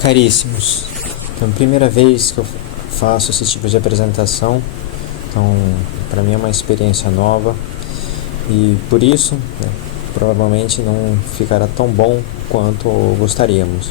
Caríssimos, então, primeira vez que eu faço esse tipo de apresentação, então para mim é uma experiência nova e por isso, provavelmente não ficará tão bom quanto gostaríamos.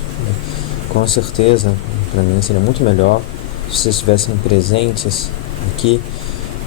Com certeza, para mim seria muito melhor se vocês estivessem presentes aqui,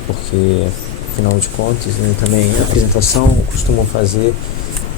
porque afinal de contas, também a apresentação eu costumo fazer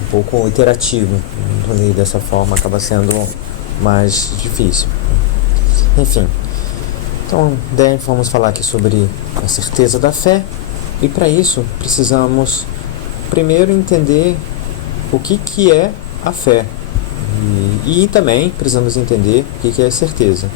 um pouco interativa, e dessa forma acaba sendo mais difícil. Enfim, então vamos falar aqui sobre a certeza da fé, e para isso precisamos primeiro entender o que é a fé, e também precisamos entender o que é certeza.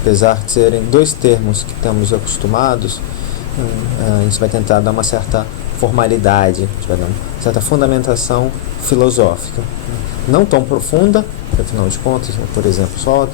Apesar de serem dois termos que estamos acostumados, a gente vai tentar dar uma certa formalidade, a gente vai dar uma certa fundamentação filosófica. Não tão profunda, afinal de contas, por exemplo, só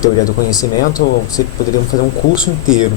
teoria do conhecimento, você poderia fazer um curso inteiro,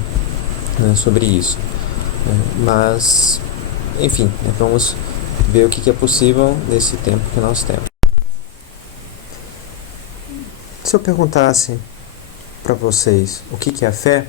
sobre isso. Mas, enfim, vamos ver o que é possível nesse tempo que nós temos. Se eu perguntasse para vocês o que é a fé,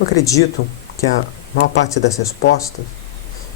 eu acredito que a maior parte das respostas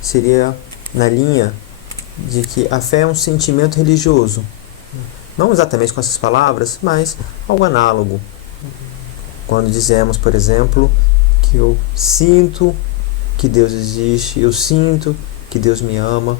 seria na linha de que a fé é um sentimento religioso. Não exatamente com essas palavras, mas algo análogo. Quando dizemos, por exemplo, que eu sinto que Deus existe, eu sinto que Deus me ama,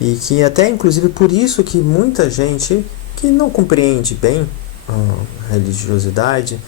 e que até inclusive por isso que muita gente que não compreende bem a religiosidade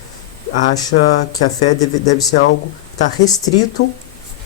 acha que a fé deve ser algo que está restrito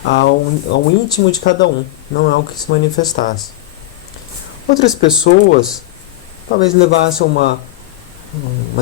ao íntimo de cada um, não é algo que se manifestasse. Outras pessoas talvez levassem uma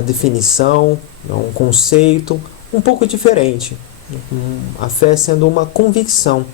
definição, um conceito um pouco diferente. A fé sendo uma convicção.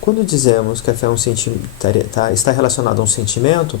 Quando dizemos que a fé é está relacionada a um sentimento,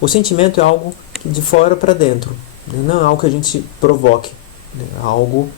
o sentimento é algo de fora para dentro, não é algo que a gente provoque, é algo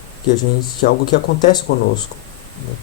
que acontece conosco.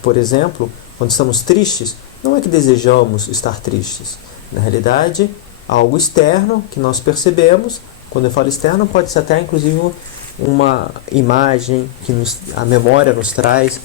Por exemplo, quando estamos tristes, não é que desejamos estar tristes. Na realidade, algo externo que nós percebemos. Quando eu falo externo, pode ser até inclusive uma imagem que a memória nos traz,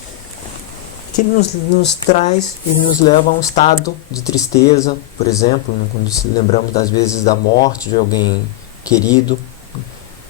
que nos traz e nos leva a um estado de tristeza, por exemplo, quando lembramos das vezes da morte de alguém querido.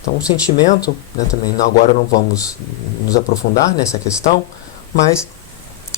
Então, o sentimento, também, agora não vamos nos aprofundar nessa questão, mas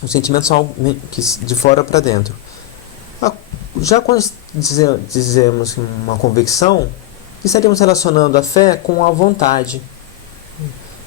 os sentimentos são algo de fora para dentro. Já quando dizemos uma convicção, estaríamos relacionando a fé com a vontade,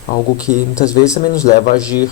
algo que muitas vezes também nos leva a agir.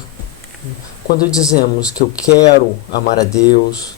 Quando dizemos que eu quero amar a Deus,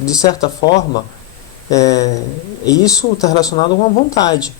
de certa forma, isso está relacionado com a vontade.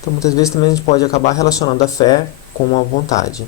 Então, muitas vezes também a gente pode acabar relacionando a fé com a vontade.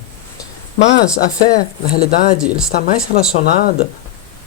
Mas a fé, na realidade, ele está mais relacionada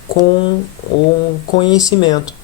com o conhecimento.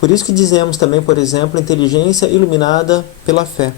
Por isso que dizemos também, por exemplo, inteligência iluminada pela fé.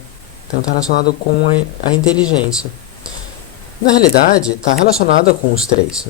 Então está relacionado com a inteligência. Na realidade, está relacionada com os três,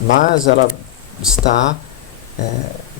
mas ela está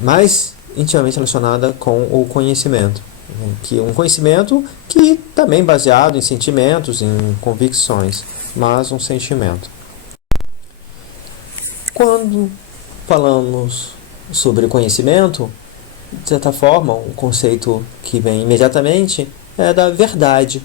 mais intimamente relacionada com o conhecimento. Que um conhecimento que também baseado em sentimentos, em convicções, mas um sentimento. Quando falamos sobre conhecimento, de certa forma, um conceito que vem imediatamente é da verdade,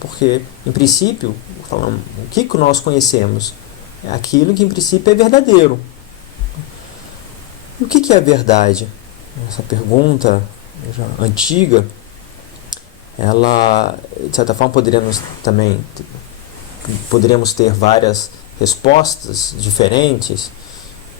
porque, em princípio, falando, o que nós conhecemos? É aquilo que, em princípio, é verdadeiro. E o que é a verdade? Essa pergunta já antiga, ela, de certa forma, poderíamos ter várias respostas diferentes,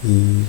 e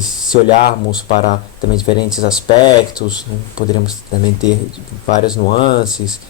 se olharmos para também diferentes aspectos, poderíamos também ter várias nuances,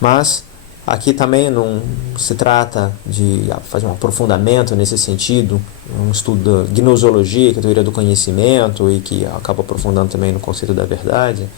mas aqui também não se trata de fazer um aprofundamento nesse sentido, um estudo da gnoseologia, que é a teoria do conhecimento, e que acaba aprofundando também no conceito da verdade.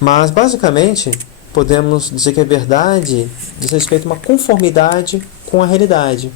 Mas, basicamente, podemos dizer que a verdade diz respeito a uma conformidade com a realidade.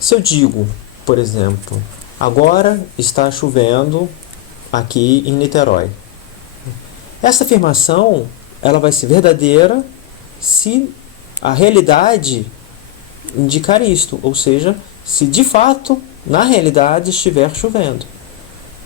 Se eu digo, por exemplo, agora está chovendo aqui em Niterói, Essa afirmação ela vai ser verdadeira se a realidade indicar isto, ou seja, se de fato, na realidade, estiver chovendo.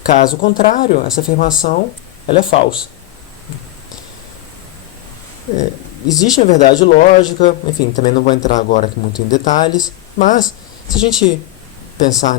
Caso contrário, essa afirmação ela é falsa. Existe a verdade lógica, enfim, também não vou entrar agora aqui muito em detalhes, mas se a gente pensar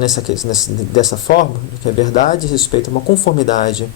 dessa forma, que a verdade respeita uma conformidade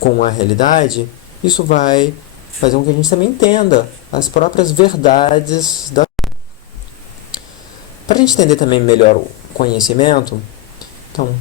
com a realidade, isso vai fazer com que a gente também entenda as próprias verdades da. Para a gente entender também melhor o conhecimento, então,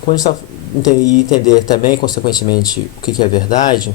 quando a gente está entender também, consequentemente, o que é verdade,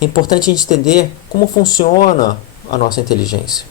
é importante a gente entender como funciona a nossa inteligência.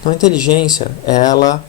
Então, a inteligência, ela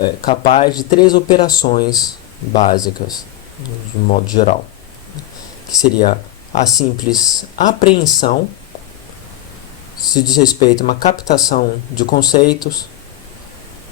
é capaz de 3 operações básicas, de modo geral, que seria a simples apreensão, se diz respeito a uma captação de conceitos.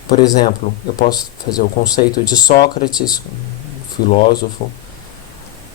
Por exemplo, eu posso fazer o conceito de Sócrates, um filósofo,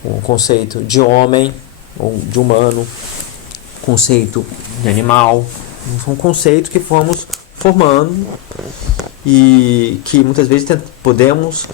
o conceito de homem, ou de humano, conceito de animal. São conceitos que fomos formando e que muitas vezes podemos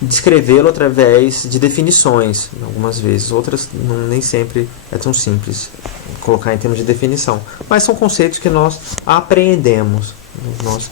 descrevê-lo através de definições, algumas vezes, outras nem sempre é tão simples colocar em termos de definição, mas são conceitos que nós apreendemos, nós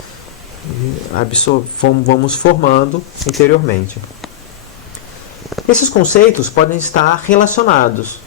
vamos formando interiormente. Esses conceitos podem estar relacionados,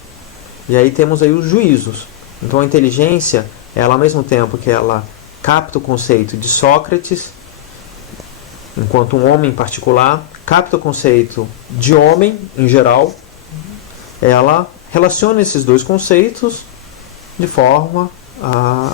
e aí temos aí os juízos. Então a inteligência, ela ao mesmo tempo que ela capta o conceito de Sócrates, enquanto um homem em particular, capta o conceito de homem em geral, ela relaciona esses dois conceitos de forma a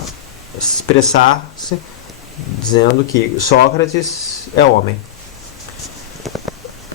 expressar-se dizendo que Sócrates é homem.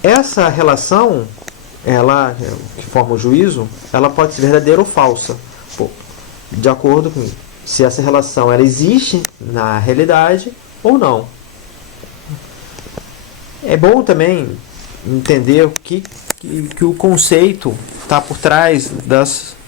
Essa relação, ela, que forma o juízo, ela pode ser verdadeira ou falsa, de acordo com se essa relação ela existe na realidade ou não. É bom também entender que o conceito está por trás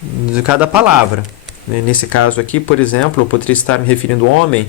de cada palavra. Nesse caso aqui, por exemplo, eu poderia estar me referindo ao homem.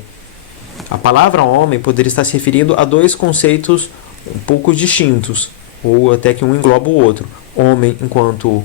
A palavra homem poderia estar se referindo a 2 conceitos um pouco distintos, ou até que um engloba o outro. Homem enquanto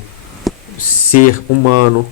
ser humano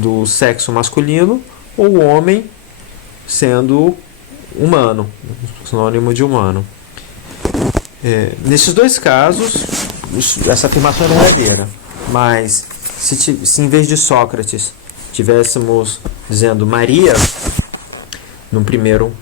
do sexo masculino, ou homem sendo humano, sinônimo de humano. Nesses 2 casos, essa afirmação é verdadeira, mas se em vez de Sócrates tivéssemos dizendo Maria, no primeiro,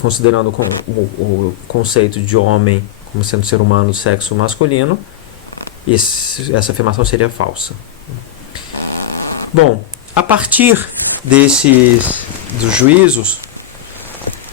considerando o conceito de homem como sendo ser humano do sexo masculino, essa afirmação seria falsa. Bom, a partir dos juízos,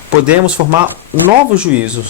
podemos formar novos juízos.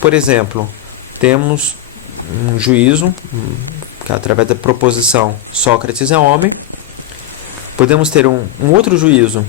Por exemplo, temos um juízo que através da proposição Sócrates é homem. Podemos ter um outro juízo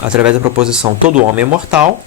através da proposição todo homem é mortal.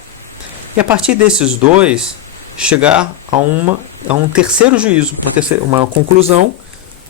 E a partir desses 2, chegar a um terceiro juízo, uma conclusão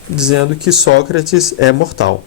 dizendo que Sócrates é mortal.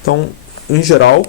Então, em geral,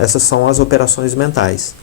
essas são as operações mentais.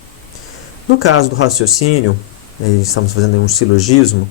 No caso do raciocínio, estamos fazendo um silogismo,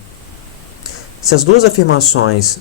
se as 2 afirmações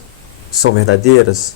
são verdadeiras,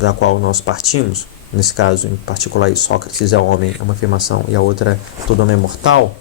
da qual nós partimos, nesse caso em particular Sócrates é homem, é uma afirmação, e a outra todo homem é mortal,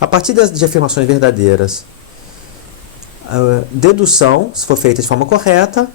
a partir de afirmações verdadeiras, a dedução, se for feita de forma correta,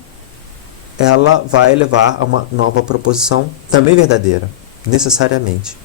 ela vai levar a uma nova proposição também verdadeira, necessariamente.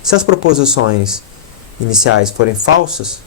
Se as proposições iniciais forem falsas,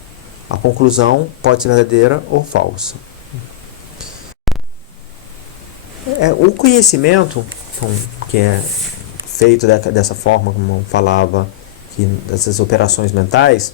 a conclusão pode ser verdadeira ou falsa. O conhecimento, que é feito dessa forma, como eu falava, dessas operações mentais,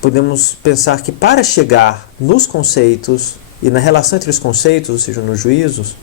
podemos pensar que para chegar nos conceitos e na relação entre os conceitos, ou seja, nos juízos,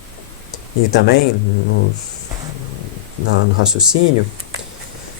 e também no raciocínio,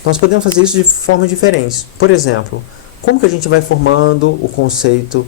nós podemos fazer isso de formas diferentes. Por exemplo, como que a gente vai formando o conceito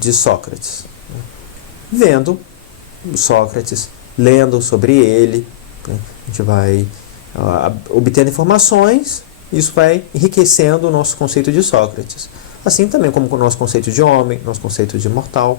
de Sócrates? Vendo Sócrates, lendo sobre ele, né? A gente vai obtendo informações, isso vai enriquecendo o nosso conceito de Sócrates. Assim também como o nosso conceito de homem, nosso conceito de mortal.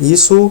Isso,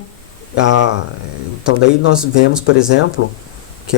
então daí nós vemos, por exemplo, que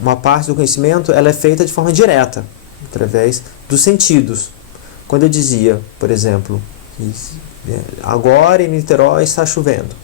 uma parte do conhecimento ela é feita de forma direta, através dos sentidos. Quando eu dizia, por exemplo, que agora em Niterói está chovendo,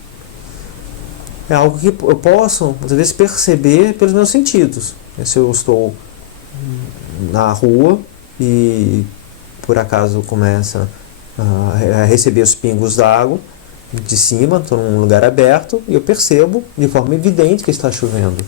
é algo que eu posso, às vezes, perceber pelos meus sentidos. Se eu estou na rua e por acaso começa a receber os pingos d'água de cima, estou num lugar aberto e eu percebo de forma evidente que está chovendo.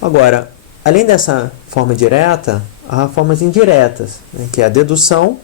Agora, além dessa forma direta, há formas indiretas, né, que é a dedução,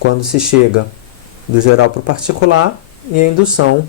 quando se chega do geral para o particular, e a indução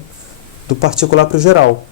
do particular para o geral.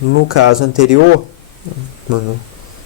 No caso anterior,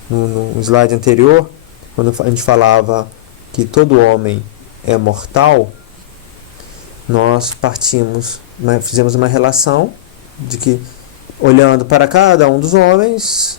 no slide anterior, quando a gente falava que todo homem é mortal, nós fizemos uma relação de que, olhando para cada um dos homens,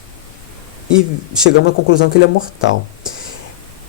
e chegamos à conclusão que ele é mortal.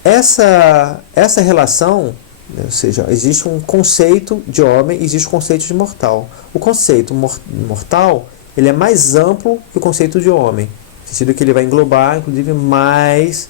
Essa relação, ou seja, existe um conceito de homem, existe um conceito de mortal. O conceito mortal, ele é mais amplo que o conceito de homem, no sentido que ele vai englobar, inclusive, mais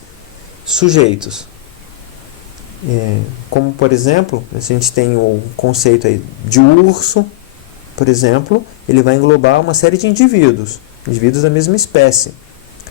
sujeitos. Como, por exemplo, se a gente tem o conceito aí de urso, por exemplo, ele vai englobar uma série de indivíduos da mesma espécie.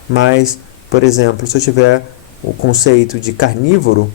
Mas, por exemplo, se eu tiver o conceito de carnívoro,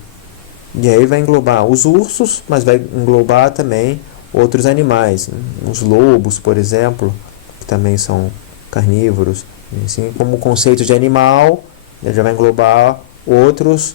e aí vai englobar os ursos, mas vai englobar também outros animais, né? Os lobos, por exemplo, que também são carnívoros. Assim como o conceito de animal, ele já vai englobar outros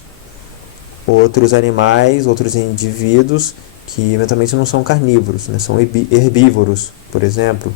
animais, outros indivíduos que eventualmente não são carnívoros, né? São herbívoros, por exemplo.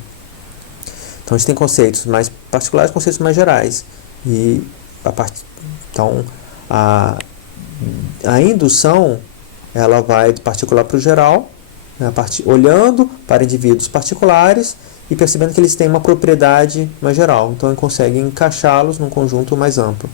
Então a gente tem conceitos mais particulares, conceitos mais gerais. E então a indução ela vai do particular para o geral, né, olhando para indivíduos particulares e percebendo que eles têm uma propriedade mais geral. Então ele consegue encaixá-los num conjunto mais amplo.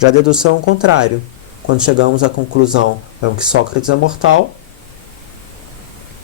Já a dedução é o contrário. Quando chegamos à conclusão que Sócrates é mortal,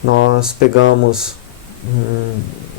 nós pegamos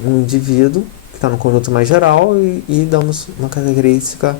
um indivíduo que está no conjunto mais geral e damos uma característica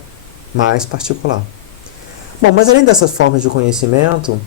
mais particular. Bom, mas além dessas formas de conhecimento,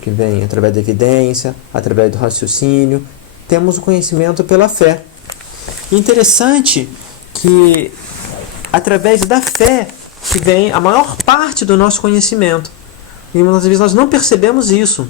que vem através da evidência, através do raciocínio, temos o conhecimento pela fé. E interessante que através da fé que vem a maior parte do nosso conhecimento. E muitas vezes nós não percebemos isso.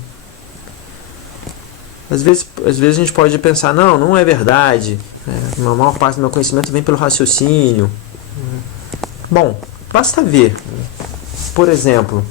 Às vezes a gente pode pensar, não é verdade. A maior parte do meu conhecimento vem pelo raciocínio. Bom, basta ver. Por exemplo,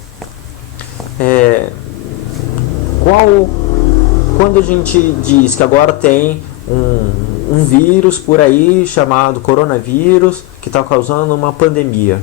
quando a gente diz que agora tem um vírus por aí chamado coronavírus que está causando uma pandemia.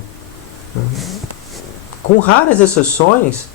Com raras exceções,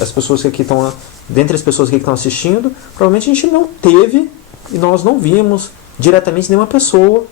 as pessoas que aqui estão, dentre as pessoas que estão assistindo, provavelmente a gente não teve e nós não vimos diretamente nenhuma pessoa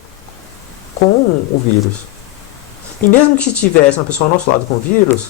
com o vírus. E mesmo que tivesse uma pessoa ao nosso lado com o vírus,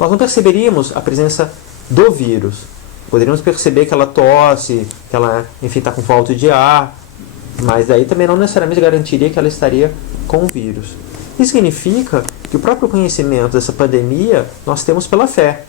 nós não perceberíamos a presença do vírus. Poderíamos perceber que ela tosse, que ela, enfim, está com falta de ar, mas daí também não necessariamente garantiria que ela estaria com o vírus. Isso significa que o próprio conhecimento dessa pandemia nós temos pela fé.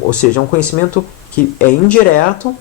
Ou seja, é um conhecimento que é indireto,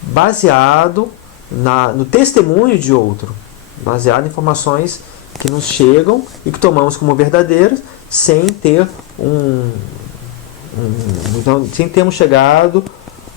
baseado no testemunho de outro, baseado em informações que nos chegam e que tomamos como verdadeiras, sem sem termos chegado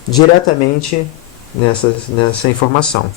diretamente nessa informação.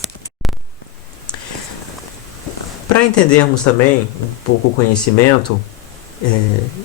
Para entendermos também um pouco o conhecimento,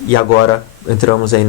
e agora entramos aí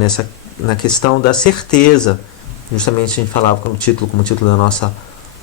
na questão da certeza, justamente a gente falava como título da nossa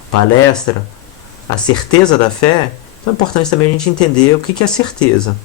palestra, a certeza da fé. Então é importante também a gente entender o que é certeza.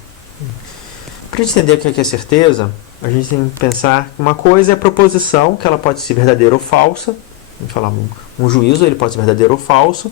Para a gente entender o que é certeza, a gente tem que pensar que uma coisa é a proposição, que ela pode ser verdadeira ou falsa, falar, um juízo ele pode ser verdadeiro ou falso,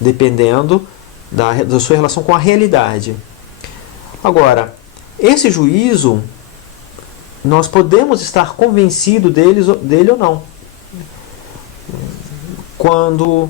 dependendo da sua relação com a realidade. Agora, esse juízo, nós podemos estar convencidos dele ou não. Quando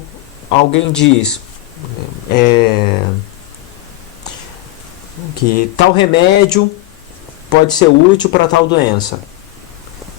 alguém diz que tal remédio pode ser útil para tal doença,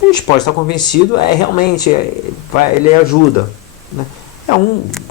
a gente pode estar convencido, realmente ele ajuda, né?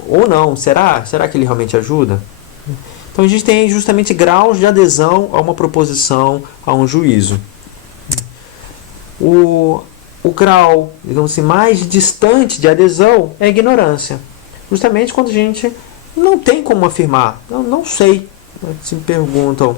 Ou não, será que ele realmente ajuda? Então a gente tem justamente graus de adesão a uma proposição, a um juízo. O grau, digamos assim, mais distante de adesão é a ignorância. Justamente quando a gente não tem como afirmar, não sei. Se me perguntam,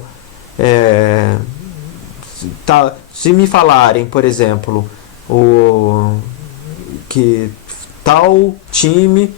se me falarem, por exemplo, que tal time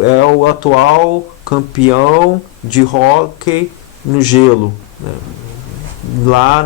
é o atual campeão de hóquei no gelo, né, lá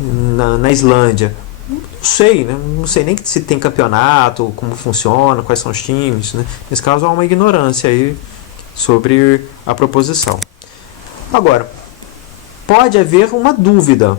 na Islândia. Não sei, né? Não sei nem se tem campeonato, como funciona, quais são os times, né? Nesse caso há uma ignorância aí sobre a proposição. Agora, pode haver uma dúvida,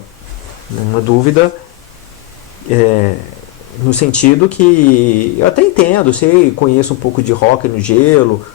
no sentido que eu até entendo, conheço um pouco de hóquei no gelo,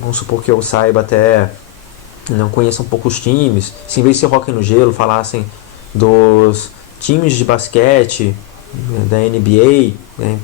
vamos supor que eu saiba até, não conheço um pouco os times, se em vez de ser hóquei no gelo falassem dos times de basquete, né, da NBA, né,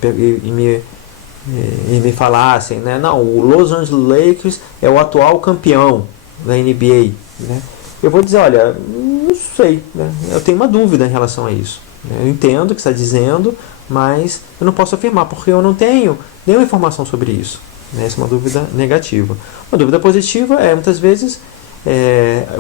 e me falassem, né, não, o Los Angeles Lakers é o atual campeão da NBA, né, eu vou dizer, olha, não sei, né, eu tenho uma dúvida em relação a isso. Eu entendo o que está dizendo, mas eu não posso afirmar, porque eu não tenho nenhuma informação sobre isso. Essa é uma dúvida negativa. Uma dúvida positiva muitas vezes,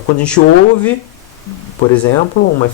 quando a gente ouve, por exemplo, uma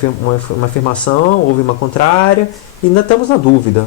afirmação, ouve uma contrária, e ainda estamos na dúvida.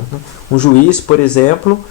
Um juiz, por exemplo,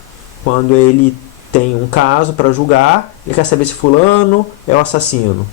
quando ele tem um caso para julgar, ele quer saber se fulano é o assassino.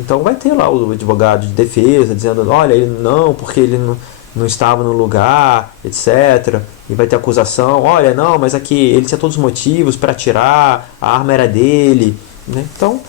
Então vai ter lá o advogado de defesa dizendo, olha, ele não, porque ele não estava no lugar, etc. E vai ter acusação, olha, não, mas aqui ele tinha todos os motivos para atirar, a arma era dele, né? Então,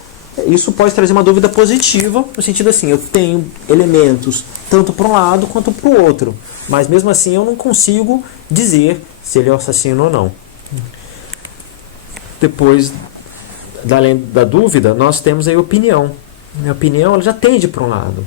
isso pode trazer uma dúvida positiva, no sentido assim, eu tenho elementos tanto para um lado quanto para o outro, mas mesmo assim eu não consigo dizer se ele é o assassino ou não. Depois, além da dúvida, nós temos aí a opinião. A opinião ela já tende para um lado.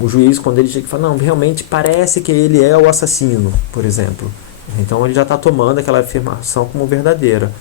O juiz, quando ele chega e fala, não, realmente parece que ele é o assassino, por exemplo. Então ele já está tomando aquela afirmação como verdadeira.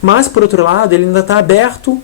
Mas, por outro lado, ele ainda está aberto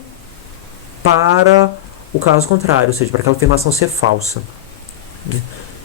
para o caso contrário, ou seja, para aquela afirmação ser falsa.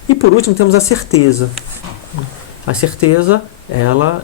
E por último temos a certeza. A certeza, ela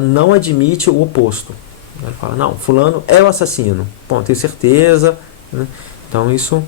não admite o oposto. Ela fala, não, fulano é o assassino. Bom, tenho certeza, né? Então isso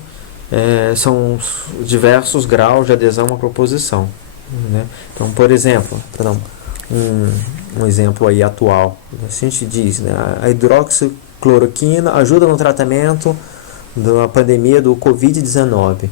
são os diversos graus de adesão a uma proposição, né? Então, por exemplo, para dar um exemplo aí atual, a gente diz, né, a hidroxicloroquina ajuda no tratamento da pandemia do Covid-19.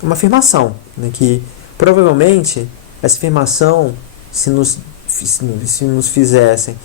Uma afirmação, né, que provavelmente essa afirmação, se nos fizessem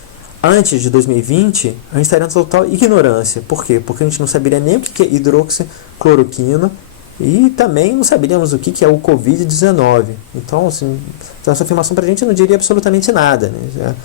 antes de 2020, a gente estaria em total ignorância. Por quê? Porque a gente não saberia nem o que é hidroxicloroquina e também não saberíamos o que é o Covid-19. Então, assim, essa afirmação para a gente não diria absolutamente nada, né?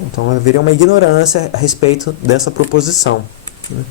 Então, haveria uma ignorância a respeito dessa proposição, né?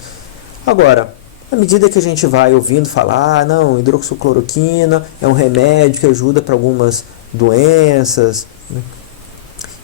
Agora, à medida que a gente vai ouvindo falar, não, hidroxicloroquina é um remédio que ajuda para algumas doenças, né?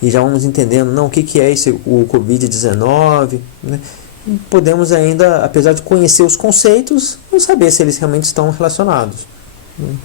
E já vamos entendendo, não, o que é o Covid-19, né? Podemos ainda, apesar de conhecer os conceitos, não saber se eles realmente estão relacionados, né?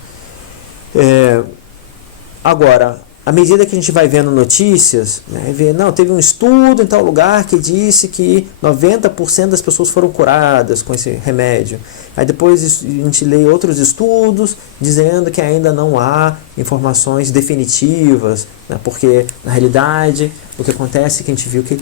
Agora, à medida que a gente vai vendo notícias, né, não, teve um estudo em tal lugar que disse que 90% das pessoas foram curadas com esse remédio. Aí depois a gente lê outros estudos dizendo que ainda não há informações definitivas, né, porque na realidade o que acontece é que a gente viu que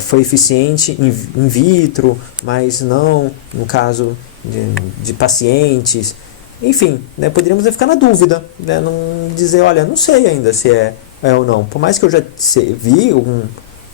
foi eficiente in vitro, mas não no caso de pacientes. Enfim, né, poderíamos ficar na dúvida, né, não dizer, olha, não sei ainda se é ou não. Por mais que eu já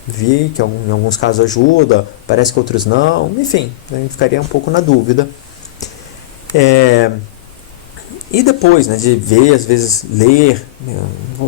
vi que em alguns casos ajuda, parece que outros não, enfim, né, ficaria um pouco na dúvida. E depois, né, de ver, às vezes ler,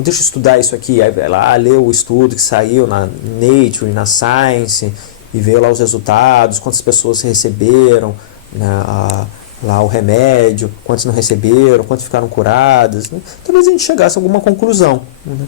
deixa eu estudar isso aqui, aí vai lá, ler o estudo que saiu na Nature, na Science, e ver lá os resultados, quantas pessoas receberam, né, lá o remédio, quantos não receberam, quantos ficaram curadas, né? Talvez a gente chegasse a alguma conclusão, né?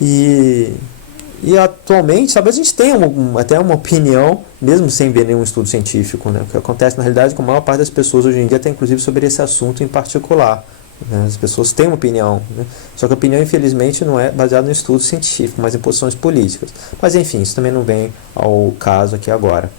E atualmente, talvez a gente tenha até uma opinião, mesmo sem ver nenhum estudo científico, né? O que acontece na realidade é que a maior parte das pessoas hoje em dia tem inclusive sobre esse assunto em particular, né? As pessoas têm uma opinião, né? Só que a opinião, infelizmente, não é baseada no estudo científico, mas em posições políticas. Mas enfim, isso também não vem ao caso aqui agora,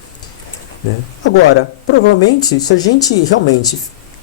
né? Agora, provavelmente, se a gente realmente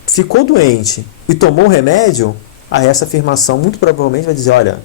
ficou doente e tomou o remédio, essa afirmação muito provavelmente vai dizer, olha,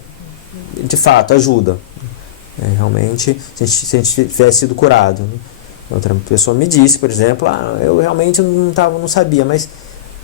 de fato, ajuda. Realmente, se a gente tivesse sido curado, né? Outra pessoa me disse, por exemplo, eu realmente não sabia, mas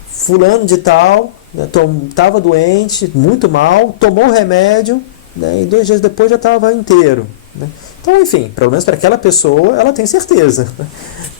fulano de tal, né, estava doente, muito mal, tomou o remédio, né, e 2 dias depois já estava inteiro, né? Então, enfim, pelo menos para aquela pessoa, ela tem certeza, né?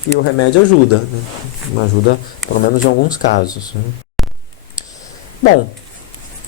E o remédio ajuda, né? Ajuda, pelo menos em alguns casos, né? Bom,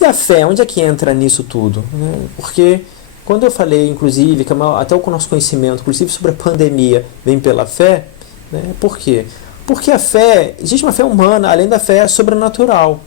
e a fé, onde é que entra nisso tudo, né? Porque quando eu falei, inclusive, que até o nosso conhecimento, inclusive sobre a pandemia, vem pela fé, né? Por quê? Porque a fé, existe uma fé humana, além da fé sobrenatural.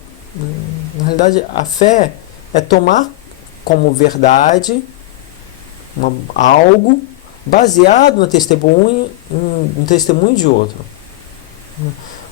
Na realidade, a fé é tomar como verdade algo baseado no testemunho, um testemunho de outro.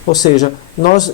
Ou seja, nós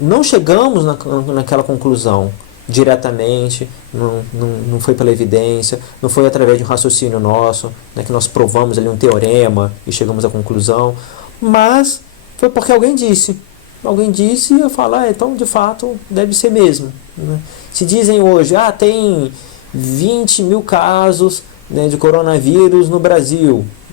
não chegamos naquela conclusão diretamente, não foi pela evidência, não foi através de um raciocínio nosso, né, que nós provamos ali um teorema e chegamos à conclusão, mas foi porque alguém disse. Alguém disse e eu falo, então de fato deve ser mesmo, né? Se dizem hoje, tem 20 mil casos, né, de coronavírus no Brasil,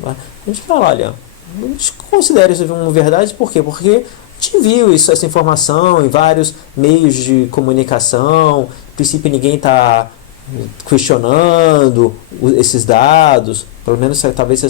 né? A gente fala, olha, a gente considera isso uma verdade, por quê? Porque a gente viu essa informação em vários meios de comunicação, a princípio ninguém está questionando esses dados, pelo menos talvez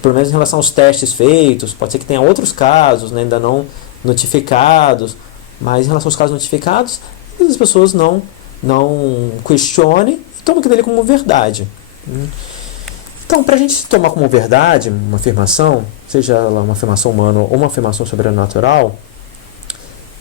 pelo menos em relação aos testes feitos, pode ser que tenha outros casos, né, ainda não notificados, mas em relação aos casos notificados, as pessoas não questionem e tomam aquilo ali como verdade. Então, para a gente tomar como verdade uma afirmação, seja ela uma afirmação humana ou uma afirmação sobrenatural,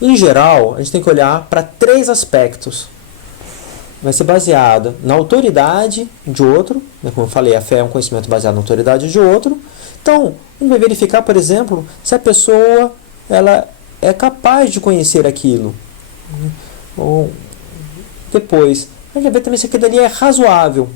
em geral, a gente tem que olhar para 3 aspectos. Vai ser baseada na autoridade de outro, né? Como eu falei, a fé é um conhecimento baseado na autoridade de outro. Então, a gente vai verificar, por exemplo, se a pessoa ela é capaz de conhecer aquilo. Ou depois, a gente vai ver também se aquilo ali é razoável.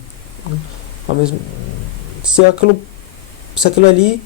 Se aquilo ali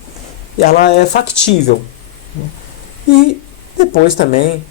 ela é factível. E depois também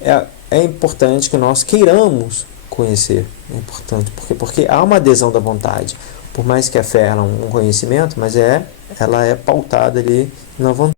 é importante que nós queiramos conhecer. É importante porque há uma adesão da vontade. Por mais que a fé ela é um conhecimento, mas ela é pautada ali na vontade.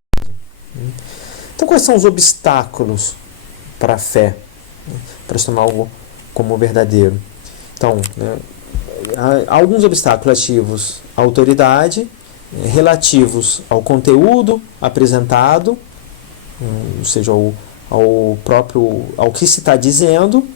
Então, quais são os obstáculos para a fé, né, para se tomar algo como verdadeiro? Então, né, há alguns obstáculos relativos à autoridade, relativos ao conteúdo apresentado, ou seja, ao que se está dizendo,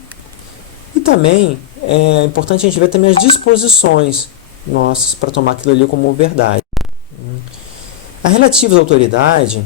e também é importante a gente ver também as disposições nossas para tomar aquilo ali como verdade. A relativa à autoridade,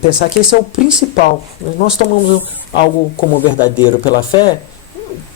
pensar que esse é o principal. Nós tomamos algo como verdadeiro pela fé,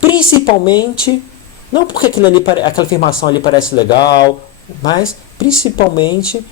principalmente, não porque aquela afirmação ali parece legal, mas principalmente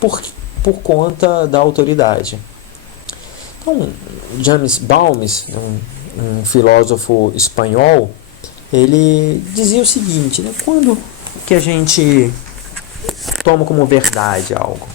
por conta da autoridade. Então, James Balmes, um filósofo espanhol, ele dizia o seguinte, né, quando que a gente toma como verdade algo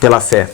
pela fé?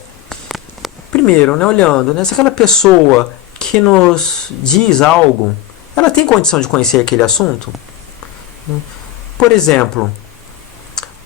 Primeiro, né, olhando, né, se aquela pessoa que nos diz algo, ela tem condição de conhecer aquele assunto? Por exemplo,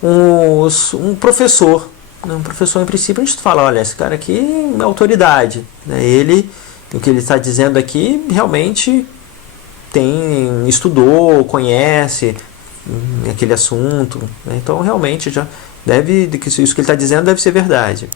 um professor, né, um professor, em princípio, a gente fala, olha, esse cara aqui é autoridade, né, o que ele está dizendo aqui realmente estudou, conhece, aquele assunto, né? Então realmente já isso que ele está dizendo deve ser verdade.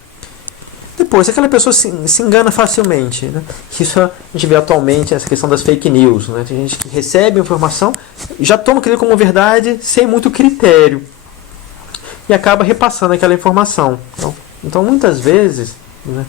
Depois, aquela pessoa se engana facilmente, né? Isso a gente vê atualmente, essa questão das fake news, né? Tem gente que recebe informação e já toma aquilo como verdade sem muito critério e acaba repassando aquela informação. Então muitas vezes, né,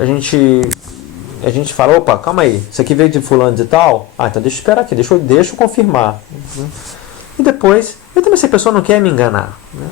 a gente fala, opa, calma aí, isso aqui veio de fulano de tal? Então deixa eu esperar aqui, deixa eu confirmar. E depois, eu também, se a pessoa não quer me enganar, né?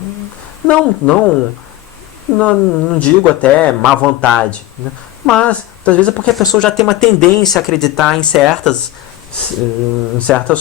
Não digo até má vontade, né? Mas às vezes é porque a pessoa já tem uma tendência a acreditar em certas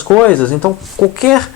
coisas. Então qualquer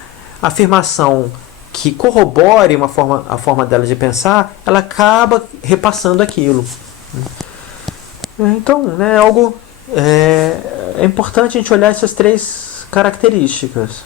afirmação que corrobore a forma dela de pensar, ela acaba repassando aquilo. Então, né, é importante a gente olhar essas 3 características.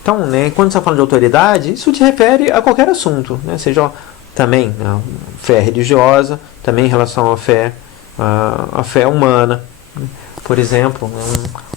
Então, né, quando você está falando de autoridade, isso te refere a qualquer assunto, né? Seja também fé religiosa, também em relação à fé humana. Por exemplo,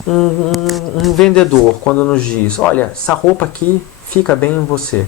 um vendedor, quando nos diz, olha, essa roupa aqui fica bem em você.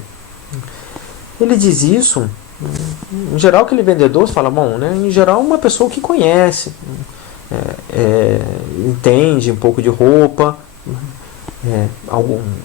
Ele diz isso, em geral, aquele vendedor, você fala, bom, né, em geral, uma pessoa que conhece, entende um pouco de roupa.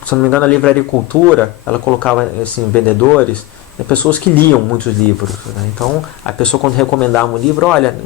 Se não me engano, a Livraria Cultura, ela colocava assim, vendedores, pessoas que liam muitos livros, né? Então a pessoa, quando recomendava um livro, olha,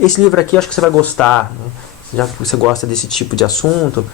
esse livro aqui eu acho que você vai gostar, né? Já que você gosta desse tipo de assunto.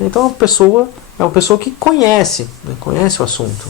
Então é uma pessoa que conhece, né? Conhece o assunto.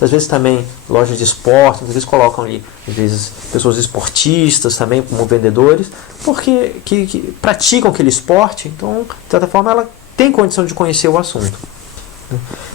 Às vezes também lojas de esporte, às vezes colocam ali, às vezes pessoas esportistas também como vendedores, porque que praticam aquele esporte. Então, de certa forma, ela tem condição de conhecer o assunto.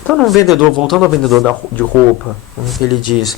Então, voltando ao vendedor de roupa, ele diz,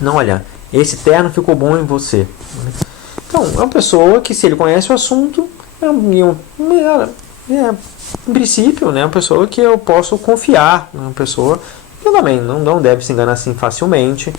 não, olha, esse terno ficou bom em você. Então, é uma pessoa que, se ele conhece o assunto, em princípio, né, uma pessoa que eu posso confiar, uma pessoa que também não deve se enganar assim facilmente.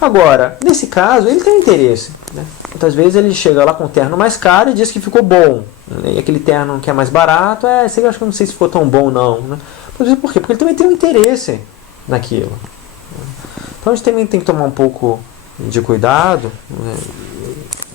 Agora, nesse caso, ele tem interesse, né? Muitas vezes ele chega lá com o terno mais caro e diz que ficou bom. E aquele terno que é mais barato, você acha que eu não sei se ficou tão bom não, né? Por quê? Porque ele também tem um interesse naquilo. Então a gente também tem que tomar um pouco de cuidado, né?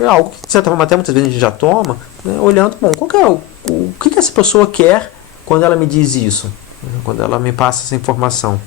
É algo que, de certa forma, até muitas vezes a gente já toma, né? Olhando, bom, o que essa pessoa quer quando ela me diz isso, né? Quando ela me passa essa informação.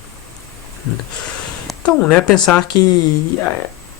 Então, né, pensar que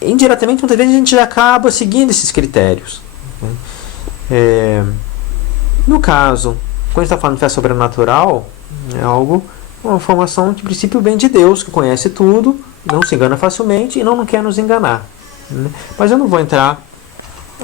indiretamente, muitas vezes, a gente já acaba seguindo esses critérios, né? No caso, quando a gente está falando de fé sobrenatural, é uma informação que, de princípio, vem de Deus, que conhece tudo, não se engana facilmente e não quer nos enganar, né? Mas eu não vou entrar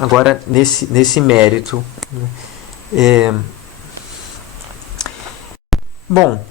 agora nesse mérito, né? Bom,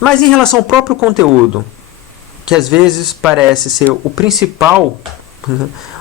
mas em relação ao próprio conteúdo, que às vezes parece ser o principal,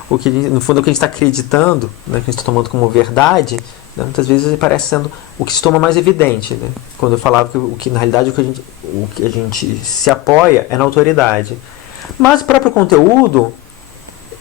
o que, no fundo, o que a gente está acreditando, né, que a gente está tomando como verdade, né, muitas vezes parece sendo o que se toma mais evidente, né? Quando eu falava que na realidade o que a gente se apoia é na autoridade. Mas o próprio conteúdo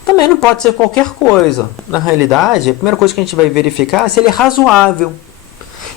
também não pode ser qualquer coisa. Na realidade, a primeira coisa que a gente vai verificar é se ele é razoável.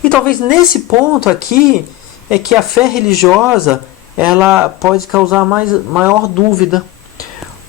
E talvez nesse ponto aqui é que a fé religiosa ela pode causar maior dúvida,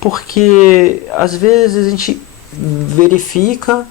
porque às vezes a gente verifica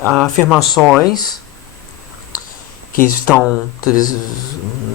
afirmações que estão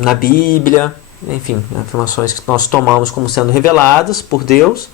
na Bíblia, enfim, afirmações que nós tomamos como sendo reveladas por Deus,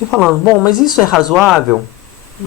e falando, bom, mas isso é razoável?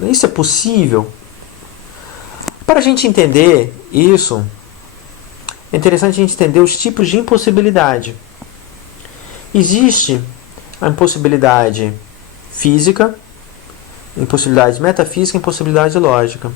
Isso é possível? Para a gente entender isso, é interessante a gente entender os tipos de impossibilidade. Existe a impossibilidade física, impossibilidade metafísica e impossibilidade lógica.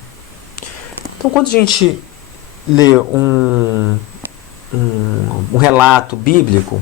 Então, quando a gente lê um relato bíblico,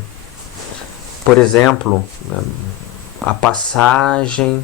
por exemplo, a passagem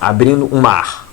abrindo um mar,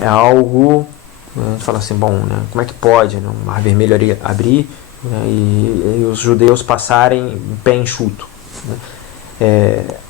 é algo, a gente fala assim, bom, né, como é que pode, né, um mar vermelho abrir, né, e os judeus passarem em pé enxuto, né?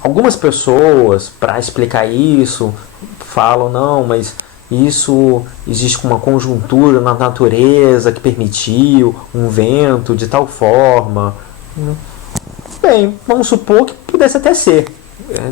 Algumas pessoas, para explicar isso, falam, não, mas isso existe uma conjuntura na natureza que permitiu um vento de tal forma. Bem, vamos supor que pudesse até ser.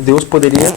Deus poderia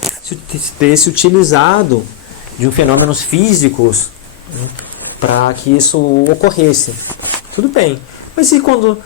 ter se utilizado de fenômenos físicos para que isso ocorresse. Tudo bem. Mas e quando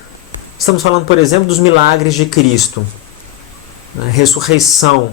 estamos falando, por exemplo, dos milagres de Cristo? A ressurreição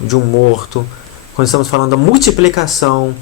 de um morto. Quando estamos falando da multiplicação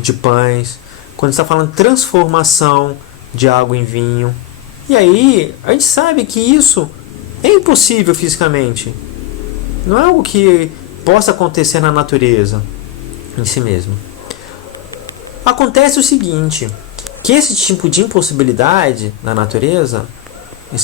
de pães. Quando está falando de transformação de água em vinho. E aí, a gente sabe que isso é impossível fisicamente. Não é algo que possa acontecer na natureza em si mesmo. Acontece o seguinte, que esse tipo de impossibilidade na natureza,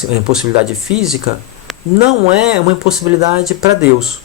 a impossibilidade física, não é uma impossibilidade para Deus.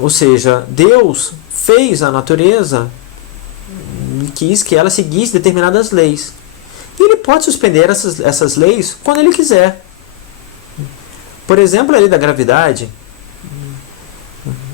Ou seja, Deus fez a natureza e quis que ela seguisse determinadas leis. E Ele pode suspender essas leis quando Ele quiser. Por exemplo, a lei da gravidade,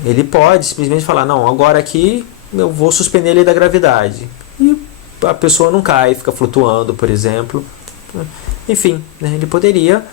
Ele pode simplesmente falar, não, agora aqui eu vou suspender a lei da gravidade. E a pessoa não cai, fica flutuando, por exemplo. Enfim, Ele poderia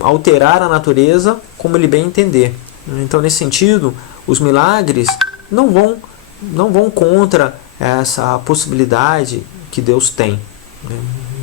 alterar a natureza como Ele bem entender. Então, nesse sentido, os milagres não vão contra essa possibilidade que Deus tem.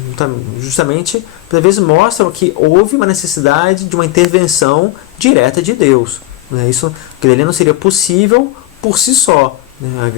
Então, justamente, às vezes mostram que houve uma necessidade de uma intervenção direta de Deus. Isso que não seria possível por si só.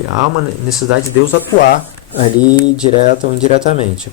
Há uma necessidade de Deus atuar ali direta ou indiretamente.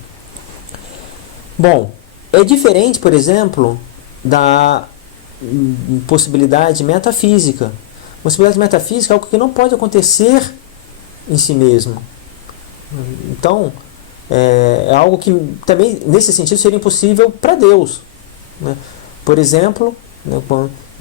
Bom, é diferente, por exemplo, da possibilidade metafísica. Possibilidade metafísica é algo que não pode acontecer em si mesmo. Então, é algo que também, nesse sentido, seria impossível para Deus. Por exemplo,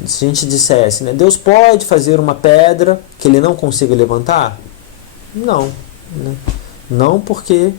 se a gente dissesse, Deus pode fazer uma pedra que Ele não consiga levantar? Não. Não, porque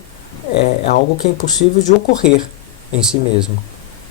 é algo que é impossível de ocorrer em si mesmo.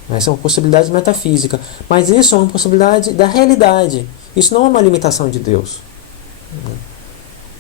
Essa é uma possibilidade metafísica. Mas isso é uma possibilidade da realidade. Isso não é uma limitação de Deus.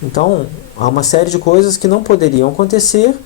Então, há uma série de coisas que não poderiam acontecer,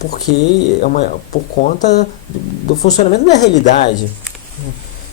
porque por conta do funcionamento da realidade.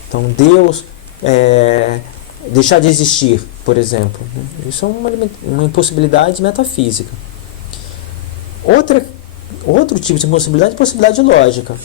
Então, Deus deixar de existir, por exemplo. Isso é uma impossibilidade metafísica. Outro tipo de impossibilidade é possibilidade lógica.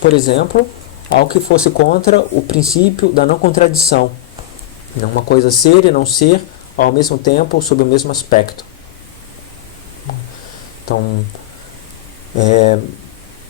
Por exemplo, algo que fosse contra o princípio da não contradição. Uma coisa ser e não ser ao mesmo tempo, sob o mesmo aspecto. Então,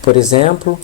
por exemplo,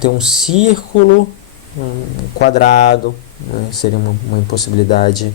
ter um círculo, um quadrado, seria uma impossibilidade,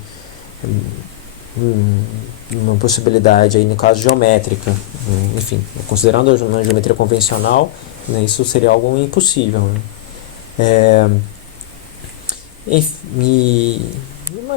aí no caso geométrica. Enfim, considerando uma geometria convencional, isso seria algo impossível.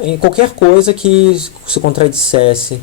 Em qualquer coisa que se contradissesse,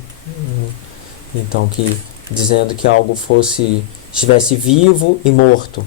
então dizendo que algo estivesse vivo e morto,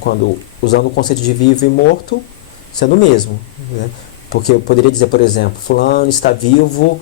quando usando o conceito de vivo e morto sendo o mesmo, porque eu poderia dizer, por exemplo, fulano está vivo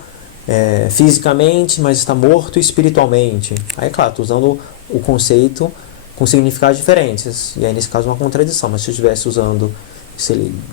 fisicamente, mas está morto espiritualmente. Aí, claro, estou usando o conceito com significados diferentes, e aí nesse caso uma contradição. Mas se eu estivesse usando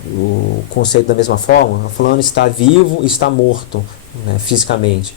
o conceito da mesma forma, fulano está vivo e está morto, fisicamente,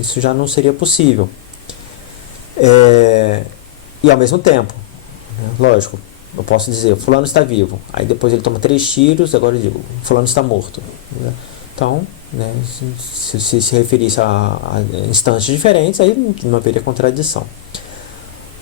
isso já não seria possível. E ao mesmo tempo, lógico, eu posso dizer, fulano está vivo, aí depois ele toma 3 tiros, agora eu digo, fulano está morto. Então, se referisse a instantes diferentes, aí não haveria contradição.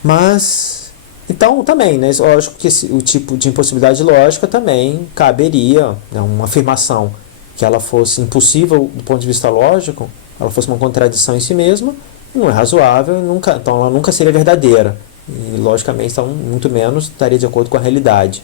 Mas, então também, lógico que o tipo de impossibilidade lógica também caberia, uma afirmação que ela fosse impossível do ponto de vista lógico, ela fosse uma contradição em si mesma, não é razoável, então ela nunca seria verdadeira. E, logicamente, então, muito menos estaria de acordo com a realidade.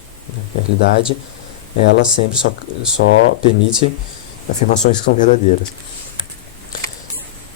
A realidade, ela sempre só permite afirmações que são verdadeiras.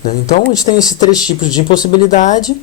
Então, a gente tem esses 3 tipos de impossibilidade.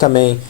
Também,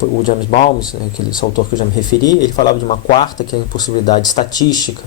o James Balmes, esse autor que eu já me referi, ele falava de uma 4ª, que é a impossibilidade estatística.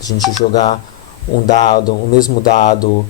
A gente jogar o mesmo dado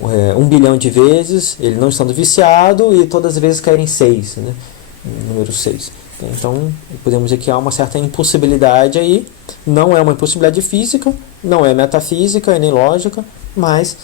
1 bilhão de vezes, ele não estando viciado, e todas as vezes caírem 6, né? Número 6. Então, podemos dizer que há uma certa impossibilidade aí. Não é uma impossibilidade física, não é metafísica e nem lógica, mas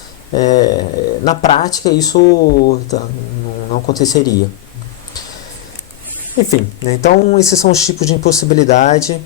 na prática isso não aconteceria. Enfim, né? Então esses são os tipos de impossibilidade.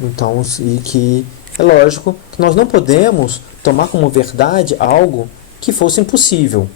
Então, e que é lógico que nós não podemos tomar como verdade algo que fosse impossível.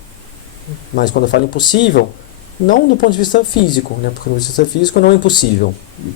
Mas quando eu falo impossível, não do ponto de vista físico, né? Porque do ponto de vista físico não é impossível,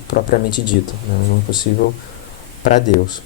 propriamente dito, né? Não é impossível para Deus.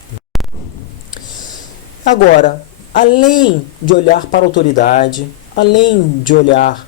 Agora, além de olhar para a autoridade, além de olhar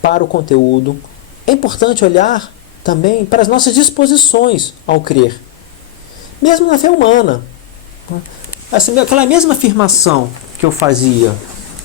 para o conteúdo, é importante olhar também para as nossas disposições ao crer. Mesmo na fé humana. Aquela mesma afirmação que eu fazia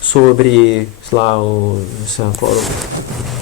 sobre, sei lá,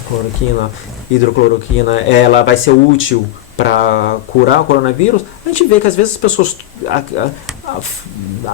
cloroquina, hidrocloroquina, ela vai ser útil para curar o coronavírus, a gente vê que às vezes as pessoas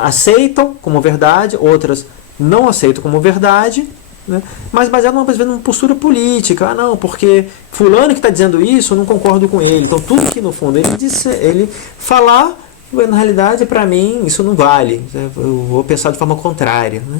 aceitam como verdade, outras não aceitam como verdade, né? Mas baseado numa postura política. Ah, não, porque fulano que está dizendo isso, eu não concordo com ele. Então tudo que no fundo ele falar, na realidade para mim isso não vale, eu vou pensar de forma contrária, né?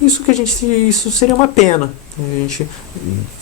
Isso seria uma pena, a gente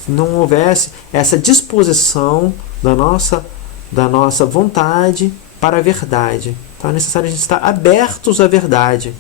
não houvesse essa disposição da nossa vontade para a verdade. Então é necessário a gente estar abertos à verdade.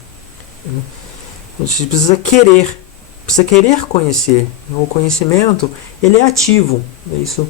A gente precisa querer conhecer. O conhecimento, ele é ativo. Isso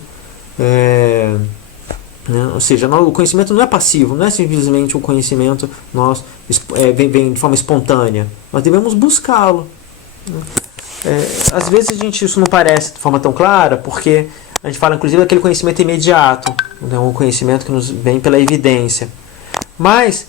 né? Ou seja, o conhecimento não é passivo, não é simplesmente um conhecimento vem de forma espontânea. Nós devemos buscá-lo. Às vezes isso não parece de forma tão clara, porque a gente fala inclusive daquele conhecimento imediato, né? Um conhecimento que nos vem pela evidência. Mas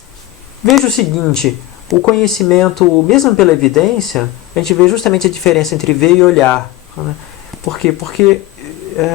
veja o seguinte, o conhecimento, mesmo pela evidência, a gente vê justamente a diferença entre ver e olhar, né? Por quê? Porque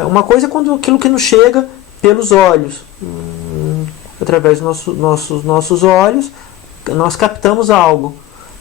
uma coisa é quando aquilo que nos chega pelos olhos, através dos nossos olhos, nós captamos algo.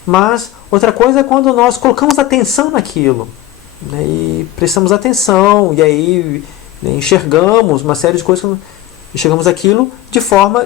Mas outra coisa é quando nós colocamos atenção naquilo, né, e prestamos atenção, e aí, né, enxergamos uma série de coisas, enxergamos aquilo de forma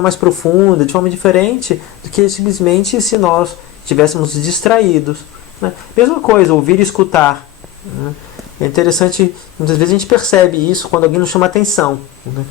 mais profunda, de forma diferente do que simplesmente se nós estivéssemos distraídos, né? Mesma coisa, ouvir e escutar, né? É interessante, muitas vezes a gente percebe isso quando alguém nos chama atenção, né?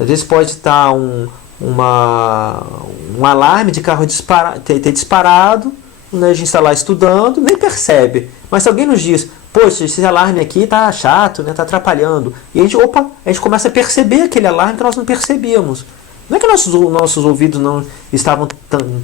Às vezes pode estar um alarme de carro ter disparado, né? A gente está lá estudando, nem percebe. Mas se alguém nos diz, poxa, esse alarme aqui está chato, né? Está atrapalhando. E a gente começa a perceber aquele alarme que nós não percebíamos. Não é que nossos ouvidos não estavam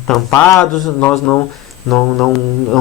tampados, nós não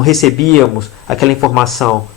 recebíamos aquela informação.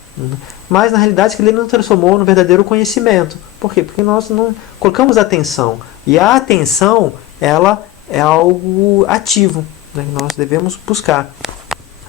Mas na realidade que ele não transformou no verdadeiro conhecimento. Por quê? Porque nós não colocamos atenção. E a atenção, ela é algo ativo, né? Nós devemos buscar,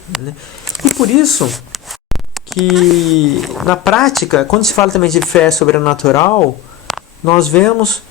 né? E por isso que na prática, quando se fala também de fé sobrenatural, nós vemos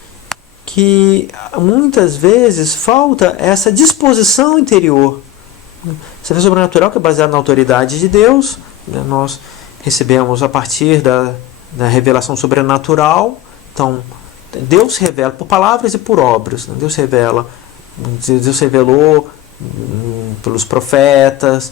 que muitas vezes falta essa disposição interior. Essa fé sobrenatural que é baseada na autoridade de Deus, né? Nós recebemos a partir da revelação sobrenatural. Então, Deus revela por palavras e por obras, né? Deus revelou pelos profetas,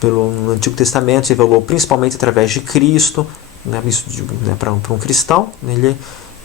pelo Antigo Testamento, revelou principalmente através de Cristo, né? Isso, né, para um cristão, né?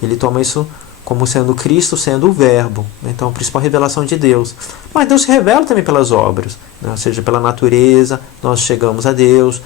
Ele toma isso como sendo Cristo, sendo o Verbo, né? Então a principal revelação de Deus. Mas Deus se revela também pelas obras, né? Ou seja, pela natureza, nós chegamos a Deus.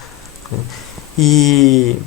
E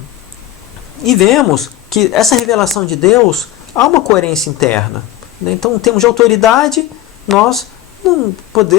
vemos que essa revelação de Deus há uma coerência interna, né? Então, em termos de autoridade, nós não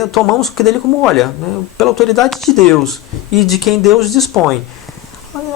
tomamos dele como, olha, né, pela autoridade de Deus e de quem Deus dispõe.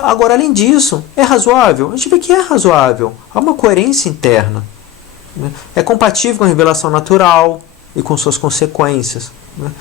Agora, além disso, é razoável? A gente vê que é razoável, há uma coerência interna, né? É compatível com a revelação natural e com suas consequências, né?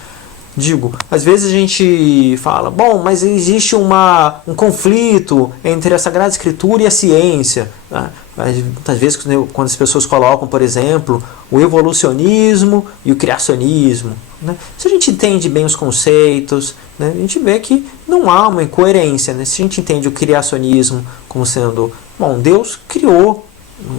Digo, às vezes a gente fala, bom, mas existe um conflito entre a Sagrada Escritura e a ciência, né? Muitas vezes quando as pessoas colocam, por exemplo, o evolucionismo e o criacionismo, né? Se a gente entende bem os conceitos, né, a gente vê que não há uma incoerência, né? Se a gente entende o criacionismo como sendo, bom, Deus criou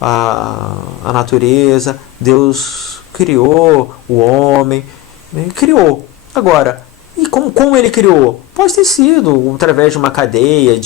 a natureza, Deus criou o homem, né, criou. Agora, e como ele criou? Pode ter sido através de uma cadeia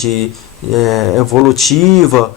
evolutiva,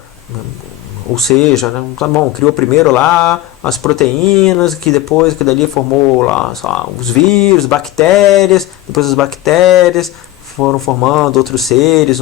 ou seja, né, tá bom, criou primeiro lá as proteínas, que depois que dali formou lá os vírus, bactérias, depois as bactérias foram formando outros seres,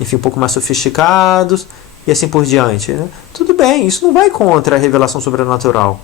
enfim, um pouco mais sofisticados, e assim por diante, né? Tudo bem, isso não vai contra a revelação sobrenatural.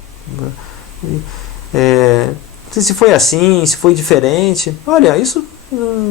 Se foi assim, se foi diferente, olha, isso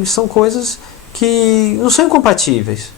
são coisas que não são incompatíveis.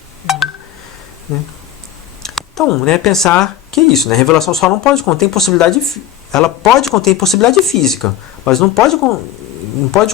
Então, né, pensar que é isso, né? A revelação só não pode conter possibilidade, ela pode conter possibilidade física, mas não pode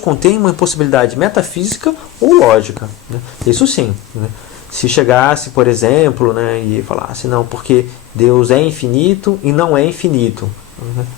conter uma impossibilidade metafísica ou lógica, né? Isso sim, né? Se chegasse, por exemplo, né, e falasse, não, porque Deus é infinito e não é infinito.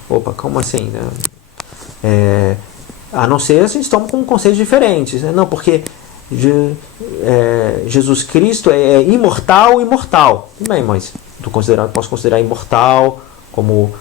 Opa, como assim? Né? A não ser se a gente toma com conceitos diferentes. Né? Não, porque Jesus Cristo é imortal. Tudo bem, mas posso considerar imortal como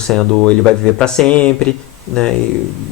sendo ele vai viver para sempre, né?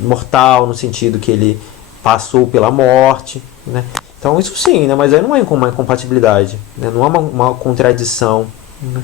Imortal no sentido que ele passou pela morte, né? Então isso sim, né? Mas aí não é uma incompatibilidade, né? Não é uma contradição, né?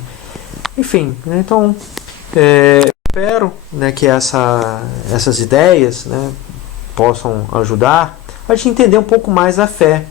Enfim, né? Então espero, né, que essas ideias, né, possam ajudar a gente entender um pouco mais a fé.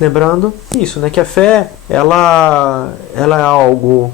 Lembrando isso, né, que a fé ela é algo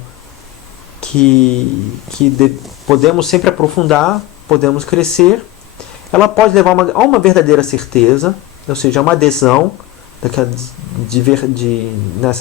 que podemos sempre aprofundar, podemos crescer. Ela pode levar a uma verdadeira certeza, ou seja, uma adesão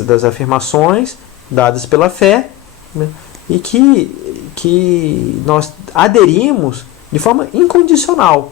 das afirmações dadas pela fé, né, e que nós aderimos de forma incondicional.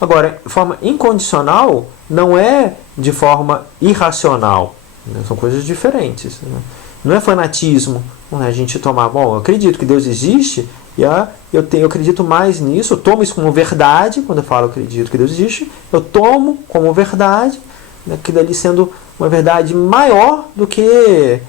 Agora, forma incondicional não é de forma irracional, né? São coisas diferentes, né? Não é fanatismo, né? A gente tomar, bom, eu acredito que Deus existe e eu acredito mais nisso, eu tomo isso como verdade. Quando eu falo eu acredito que Deus existe, eu tomo como verdade, né? Que dali sendo uma verdade maior do que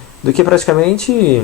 praticamente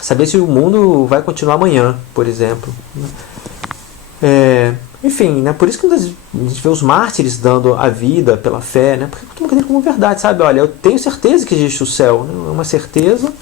saber se o mundo vai continuar amanhã, por exemplo, né? Enfim, né? Por isso que a gente vê os mártires dando a vida pela fé, né? Porque eu tomo aquilo como verdade, sabe? Olha, eu tenho certeza que existe o céu, né? É uma certeza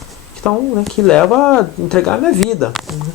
né, que leva a entregar a minha vida, né?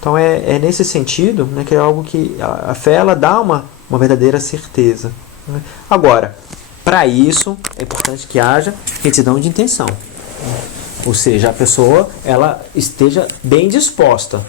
Então é nesse sentido, né, que é algo que a fé ela dá uma verdadeira certeza, né? Agora, para isso é importante que haja retidão de intenção, né? Ou seja, a pessoa ela esteja bem disposta.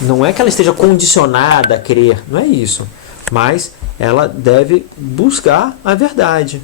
Não é que ela esteja condicionada a crer, não é isso. Mas ela deve buscar a verdade,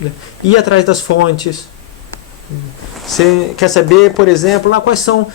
né? Ir atrás das fontes. Você quer saber, por exemplo, lá quais são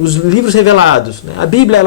os livros revelados, né? A Bíblia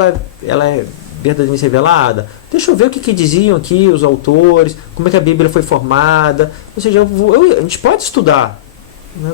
ela é verdadeiramente revelada? Deixa eu ver o que diziam aqui os autores, como é que a Bíblia foi formada. Ou seja, a gente pode estudar.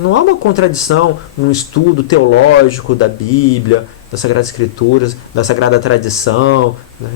Não há uma contradição num estudo teológico da Bíblia, das Sagradas Escrituras, da Sagrada Tradição, né?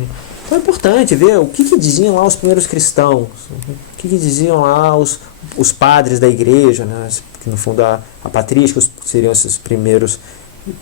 Então é importante ver o que diziam lá os primeiros cristãos, o que diziam lá os padres da igreja, né? Que no fundo a patrística seriam esses primeiros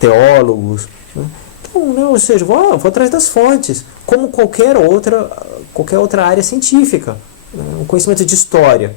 teólogos, né? Então, né? Ou seja, vou atrás das fontes, como qualquer outra área científica, né? Um conhecimento de história.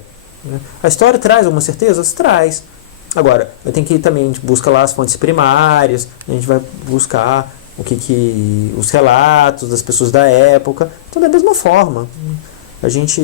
A história traz algumas certezas? Traz. Agora, eu tenho que ir também, a gente busca lá as fontes primárias, a gente vai buscar os relatos das pessoas da época. Então, da mesma forma, a gente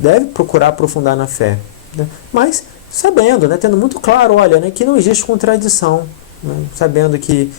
deve procurar aprofundar na fé, né? Mas sabendo, né, tendo muito claro, olha, né, que não existe contradição, né? Sabendo que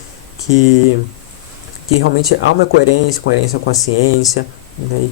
realmente há uma coerência com a ciência, né?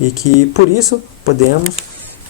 E que por isso podemos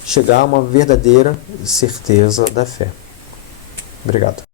chegar a uma verdadeira certeza da fé. Obrigado.